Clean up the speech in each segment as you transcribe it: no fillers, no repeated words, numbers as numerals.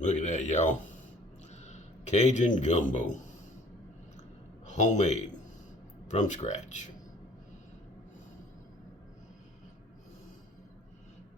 Look at that, y'all. Cajun gumbo. Homemade. From scratch.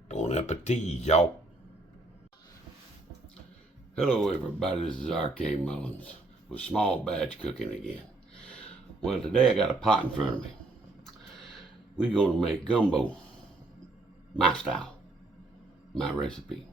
Bon appetit, y'all. Hello, everybody. This is R.K. Mullins with small batch cooking again. Well, today I got a pot in front of me. We're going to make gumbo. My style. My recipe.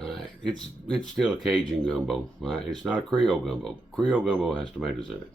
Alright, it's still a Cajun gumbo. Right? It's not a Creole gumbo. Creole gumbo has tomatoes in it.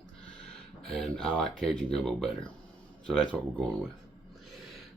And I like Cajun gumbo better. So that's what we're going with.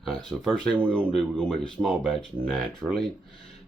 Alright, so the first thing we're going to do, we're going to make a small batch naturally.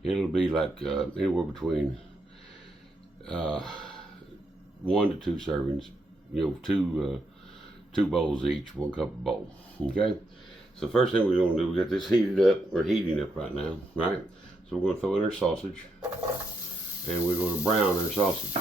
It'll be like anywhere between 1 to 2 servings. You know, two bowls each, 1 cup of bowl. Okay? So the first thing we're going to do, we got this heated up. We're heating up right now, right? So we're going to throw in our sausage, and we're going to brown our sausage.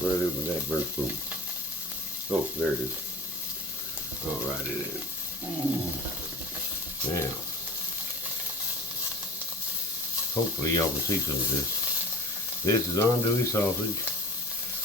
What do I do with that burnt spoon? Oh, there it is. All right, it in. Now, hopefully y'all can see some of this. This is andouille sausage.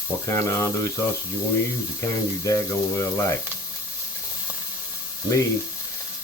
What kind of andouille sausage you want to use? The kind you daggone well like. Me,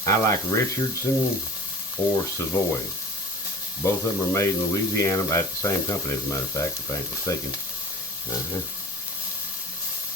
I like Richardson or Savoy. Both of them are made in Louisiana at the same company, as a matter of fact, if I ain't mistaken.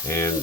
And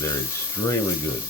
they're extremely good.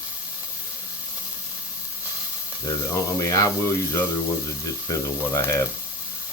I mean, I will use other ones. It just depends on what I have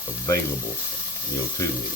available, you know, to me.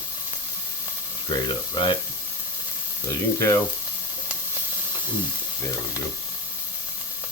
Straight up, right? So as you can tell, there we go.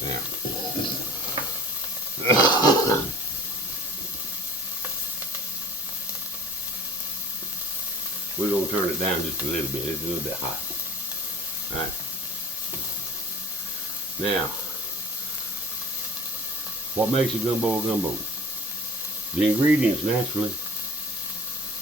Now, we're going to turn it down just a little bit. It's a little bit hot. All right. Now, what makes a gumbo a gumbo? The ingredients, naturally.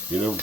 You know,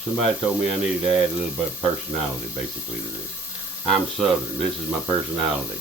somebody told me I needed to add a little bit of personality, basically, to this. I'm Southern. This is my personality.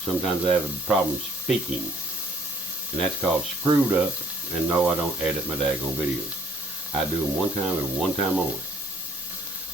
Sometimes I have a problem speaking, and that's called screwed up. And no, I don't edit my daggone videos. I do them one time and one time only.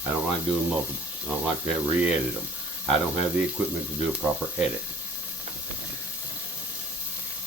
I don't like doing multiples. I don't like to re-edit them. I don't have the equipment to do a proper edit.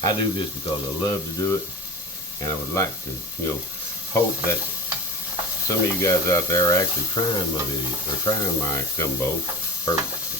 I do this because I love to do it, and I would like to, you know, hope that some of you guys out there are actually trying my videos, or trying my gumbo, or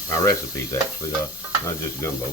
my recipes actually, not just gumbo.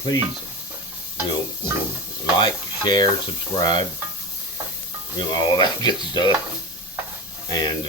Please, you know, like, share, subscribe, you know, all that good stuff. And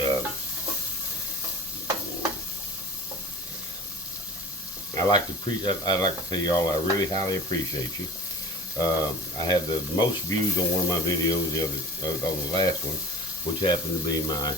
I'd like to tell y'all I really highly appreciate you. I had the most views on one of my videos on the last one, which happened to be my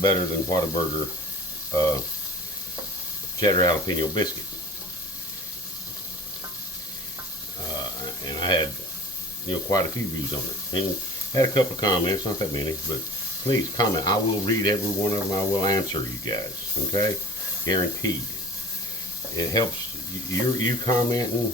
better than Whataburger cheddar jalapeno biscuit. And I had, you know, quite a few views on it, and had a couple of comments, not that many, but please comment. I will read every one of them. I will answer you guys. Okay, guaranteed. It helps you commenting,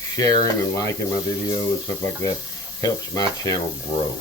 sharing, and liking my video and stuff like that. Helps my channel grow,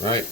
right?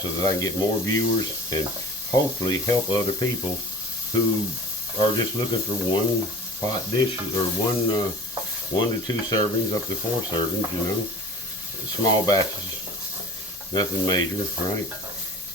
So that I can get more viewers and hopefully help other people who are just looking for one pot dish, or 1 to 2 servings up to 4 servings, you know, small batches, nothing major, right?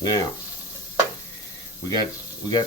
Now, we got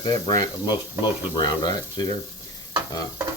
that brown, mostly brown, right? See there?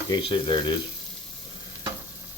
Can't see it. There it is.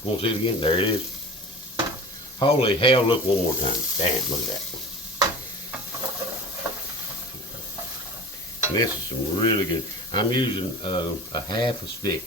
Won't see it again. There it is. Holy hell! Look one more time. Damn! Look at that. And this is some really good. I'm using a half a stick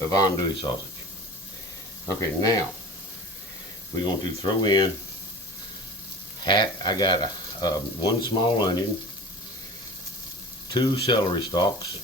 of andouille sausage. Okay, now we're going to throw in I got 1 small onion, 2 celery stalks,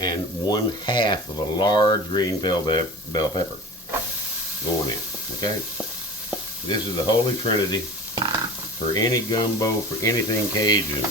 and 1/2 of a large green bell pepper going in. Okay, this is the holy trinity for any gumbo, for anything Cajun.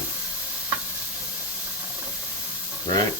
right?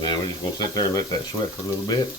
Now we're just gonna sit there and let that sweat for a little bit.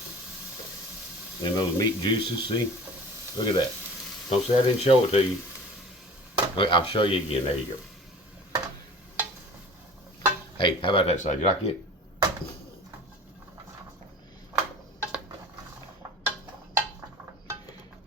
And those meat juices, see? Look at that. Don't say I didn't show it to you. Okay, I'll show you again. There you go. Hey, how about that side? You like it?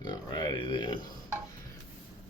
Alrighty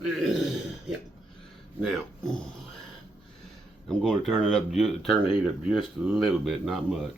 then. Yep. Now, I'm going to turn the heat up just a little bit, not much.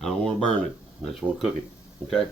I don't want to burn it. I just want to cook it. Okay.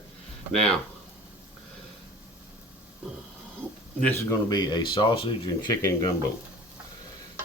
Now, this is going to be a sausage and chicken gumbo.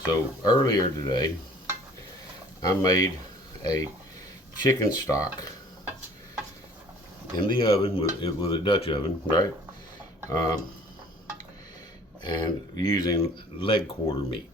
So earlier today, I made a chicken stock in the oven with a Dutch oven, right? And using leg quarter meat,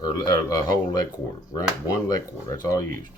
or a whole leg quarter, right? One leg quarter, that's all I used.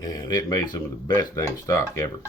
And it made some of the best dang stock ever.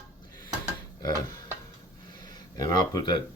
And I'll put that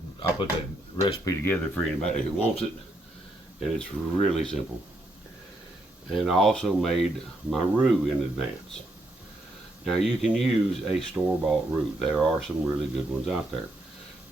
recipe together for anybody who wants it. And it's really simple. And I also made my roux in advance. Now you can use a store-bought roux. There are some really good ones out there.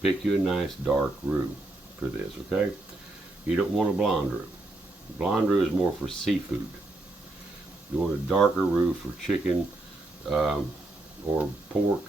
Pick you a nice dark roux for this, okay? You don't want a blonde roux. Blonde roux is more for seafood. You want a darker roux for chicken or pork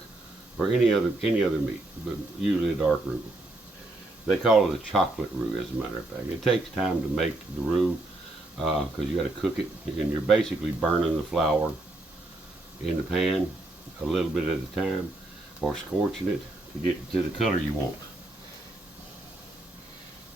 or any other meat, but usually a dark roux. They call it a chocolate roux, as a matter of fact. It takes time to make the roux because you got to cook it, and you're basically burning the flour in the pan a little bit at a time, or scorching it to get to the color you want.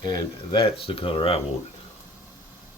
And that's the color I wanted.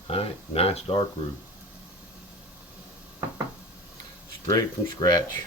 Alright, nice dark roux. Straight from scratch.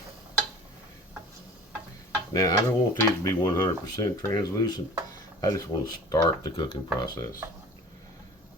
Now, I don't want these to be 100% translucent. I just want to start the cooking process.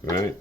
Right?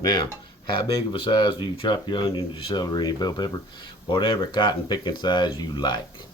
Now, how big of a size do you chop your onions, your celery, and your bell pepper? Whatever cotton picking size you like.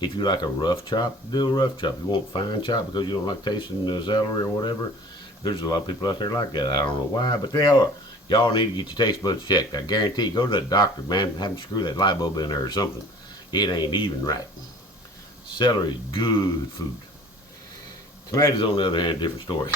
If you like a rough chop, do a rough chop. You want fine chop because you don't like tasting the celery or whatever. There's a lot of people out there like that. I don't know why, but they are. Y'all need to get your taste buds checked. I guarantee you, go to the doctor, man, and have them screw that light bulb in there or something. It ain't even right. Celery is good food. Tomatoes, on the other hand, different story.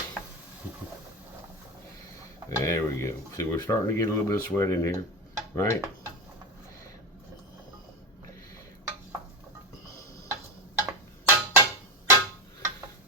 There we go. See, we're starting to get a little bit of sweat in here, right?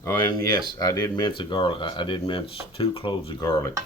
Oh, and yes, I did mince a garlic. I did mince 2 cloves of garlic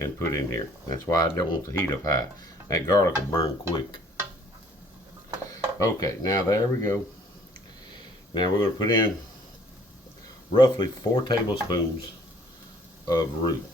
and put in here. That's why I don't want the heat up high. That garlic will burn quick. Okay, now there we go. Now we're going to put in roughly 4 tablespoons of roux.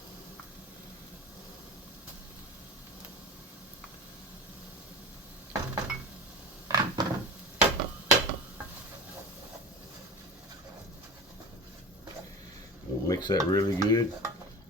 We'll mix that really good.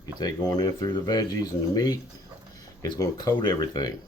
Get that going in through the veggies and the meat. It's going to coat everything.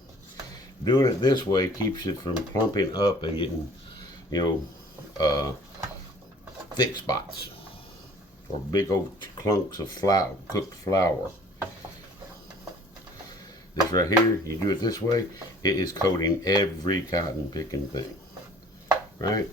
Doing it this way keeps it from clumping up and getting, thick spots or big old clumps of flour, cooked flour. This right here, you do it this way, it is coating every cotton picking thing, right?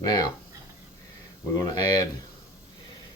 Now, we're going to add,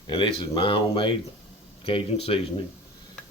and this is my homemade Cajun seasoning.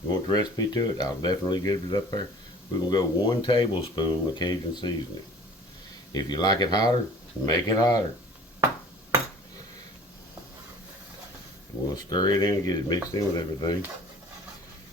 You want the recipe to it? I'll definitely give it up there. We're going to go 1 tablespoon of Cajun seasoning. If you like it hotter, make it hotter. I'm going to stir it in and get it mixed in with everything,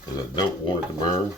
because I don't want it to burn,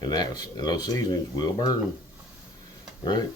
and those seasonings will burn, right?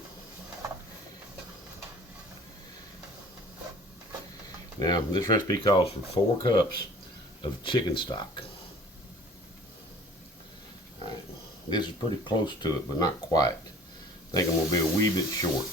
Now, this recipe calls for 4 cups of chicken stock. All right. This is pretty close to it, but not quite. I think I'm going to be a wee bit short.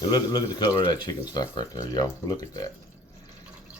And look at the color of that chicken stock right there, y'all. Look at that.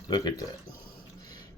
Look at that.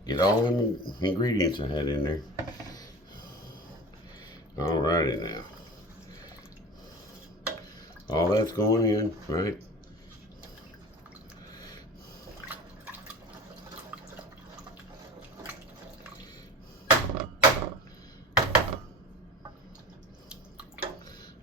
Get all them ingredients I had in there. Alrighty now. All that's going in, right?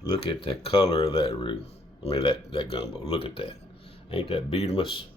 Look at the color of that roux. I mean that gumbo. Look at that. Ain't that beautiful?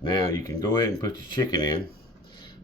Now you can go ahead and put your chicken in,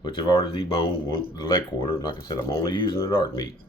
which I've already deboned the leg quarter. Like I said, I'm only using the dark meat.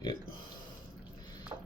Yeah.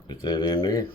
Put that in there.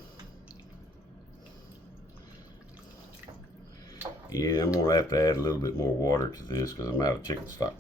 Yeah, I'm gonna have to add a little bit more water to this because I'm out of chicken stock.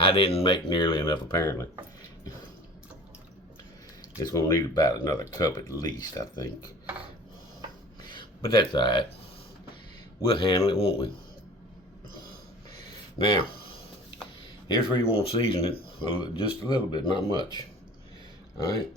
I didn't make nearly enough apparently. It's gonna need about another cup at least, I think. But that's all right. We'll handle it, won't we? Now, here's where you want to season it, just a little bit, not much. All right.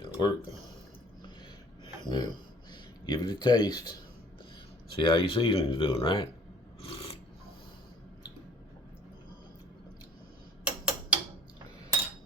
It'll work. Now, give it a taste. See how your seasoning's doing, right?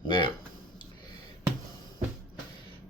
Now,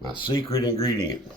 my secret ingredient.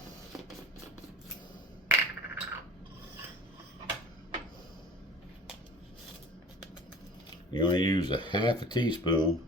You're going to use a half a teaspoon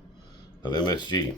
of MSG.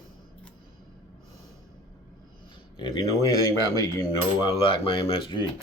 And if you know anything about me, you know I like my MSG.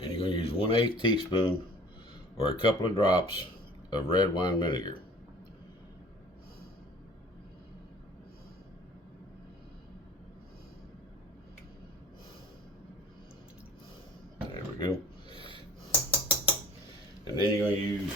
And you're going to use 1/8 teaspoon or a couple of drops of red wine vinegar. There we go. And then you're going to use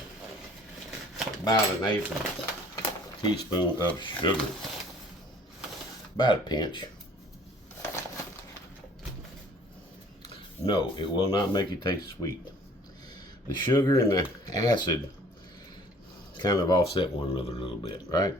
about 1/8 teaspoon of sugar. About a pinch. No, it will not make it taste sweet. The sugar and the acid kind of offset one another a little bit, right?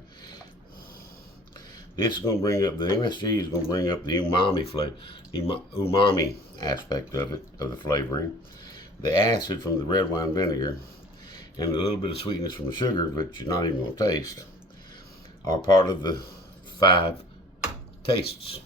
This is going to bring up, the MSG is going to bring up the umami flavor, umami aspect of it, of the flavoring. The acid from the red wine vinegar and a little bit of sweetness from the sugar, which you're not even going to taste, are part of the 5 tastes.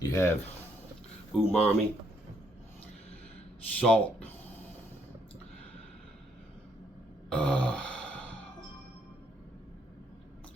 You have umami, salt,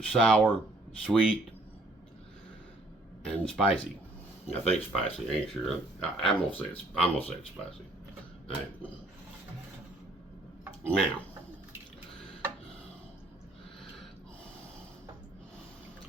sour, sweet, and spicy. I think spicy. I ain't sure. I'm gonna say it's spicy. All right. Now,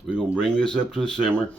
we're gonna bring this up to a simmer,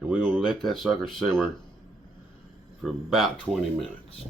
and we're gonna let that sucker simmer for about 20 minutes.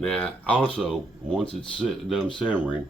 Now, also, once it's done simmering,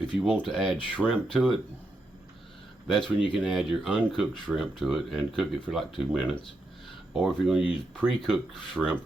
if you want to add shrimp to it, that's when you can add your uncooked shrimp to it and cook it for like 2 minutes. Or if you're going to use pre-cooked shrimp,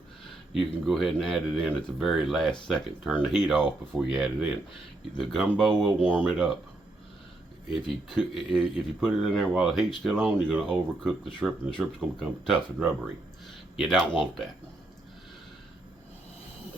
you can go ahead and add it in at the very last second. Turn the heat off before you add it in. The gumbo will warm it up. If you put it in there while the heat's still on, you're going to overcook the shrimp, and the shrimp's going to become tough and rubbery. You don't want that.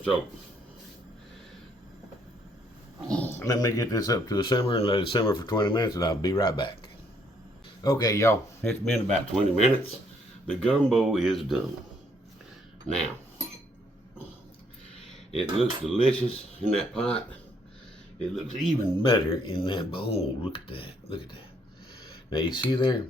So, let me get this up to a simmer and let it simmer for 20 minutes, and I'll be right back. Okay, y'all, it's been about 20 minutes. The gumbo is done. Now, it looks delicious in that pot. It looks even better in that bowl. Look at that. Look at that. Now, you see there?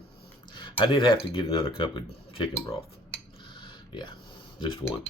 I did have to get another cup of chicken broth. Yeah, just one.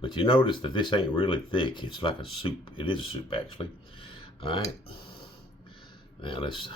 But you notice that this ain't really thick. It's like a soup. It is a soup, actually. All right. Now, let's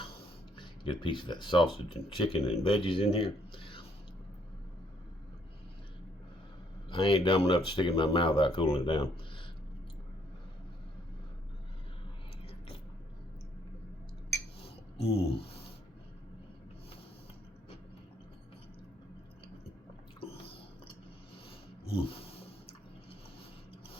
get a piece of that sausage and chicken and veggies in here. I ain't dumb enough to stick it in my mouth without cooling it down. Mmm.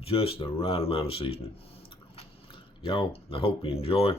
Just the right amount of seasoning. Y'all, I hope you enjoy.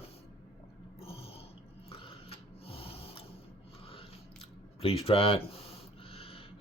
Please try it.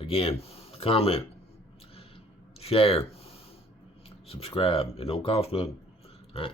Again, comment, share, subscribe. It don't cost nothing. All right.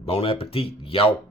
Bon appetit, y'all.